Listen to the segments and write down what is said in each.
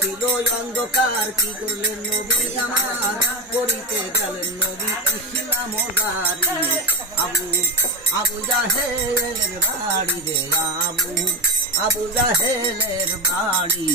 ছিল অন্ধকার, কি করলেন নবী আমার, করিতে গেলেন নবী ইসলাম জারি। আবু জাহেলের বাড়ি রে, আবু জাহেলের বাড়ি।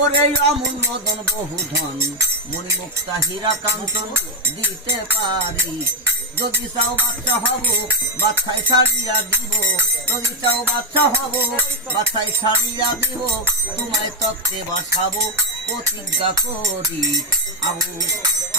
ওরে অমূল মদন বহুধন, মণিমুক্তা হীরা কাঞ্চন দিতে পারি। যদি চাও বাচ্চা হব, বাচ্চায় ছাড়িয়া দিব। যদি চাও বাচ্চা হব, বাচ্চায় ছাড়িয়া দিব। তোমায় তত্ত্বে বসাবো প্রতিজ্ঞা করি।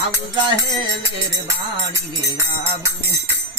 আবু জাহেলের বাড়ি রে,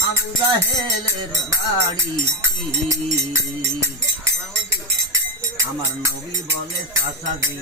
আবু জাহেলের বাড়ি। আমার নবী বলে চাচাজি,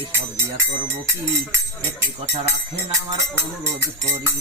এই সব দিয়া করবো কি, একটি কথা রাখেন আমার অনুরোধ করি।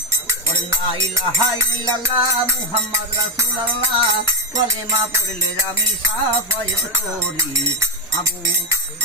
লা ইলাহা ইল্লাল্লাহ মুহাম্মদ রাসূলুল্লাহ, কলেমা পড়লে আমি সাফায়াত করি।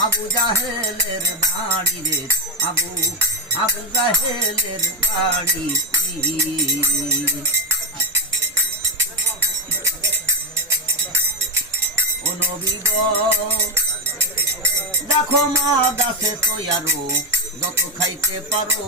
আবু জাহেলের বাড়ি রে, আবু জাহেলের বাড়ি। ও নবী গো, দেখো মদ আছে তৈয়ারো, যত খাইতে পারো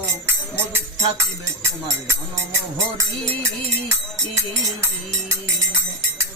মধু থাকিবে তোমার জনম ভরি।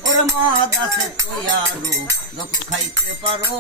ওর মদ আছে তৈয়ারো, যত খাইতে পারো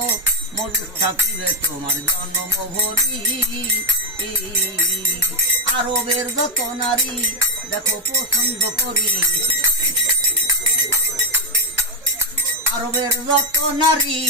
মধু থাকিবে তোমার জনম ভরি। আরবের যত নারী দেখো পছন্দ করি, আরবের যত নারী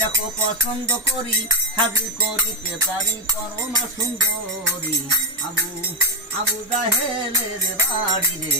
দেখো পছন্দ করি। হাজির করিতে পারি পরমা সুন্দরী। আবু জাহেলের বাড়ি রে,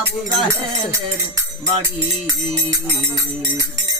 আবু জাহেলের বাড়ি।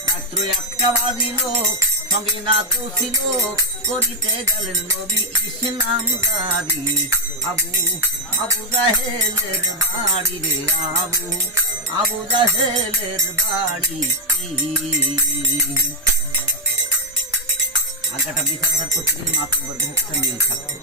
রাত্র 1টা বাজিল, সঙ্গে না তো ছিল, করিতে গেলেন নবী ইসলাম জারি। আবু জাহেলের বাড়ি রে, আবু জাহেলের বাড়ি। আগাটা বিচার করতে গেলে মাত্র ভোক্তা মিল থাকতো।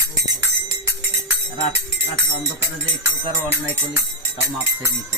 রাতের অন্ধকারে যে কেউ কারো অন্যায় করলে তাও মাপ চেয়ে নিত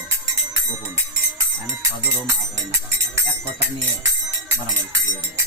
গোপন, আমি সদরও মাপ হয় না, এক কথা নিয়ে মারামারি শুরু হয়ে যায়।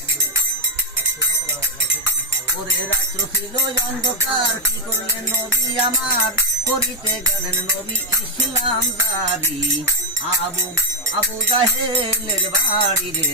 ওরে রাত্র ছিল অন্ধকার, কি করলেন নবী আমার, করিতে গেলেন নবী ইসলাম জারি। আবু জাহেলের বাড়ি রে,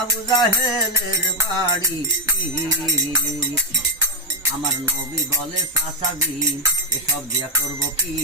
আবু জাহেলের বাড়ি। আমার নবী বলে চাচাজি, এসব দিয়া করবো কি,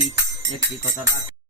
একটি কথা রাখ।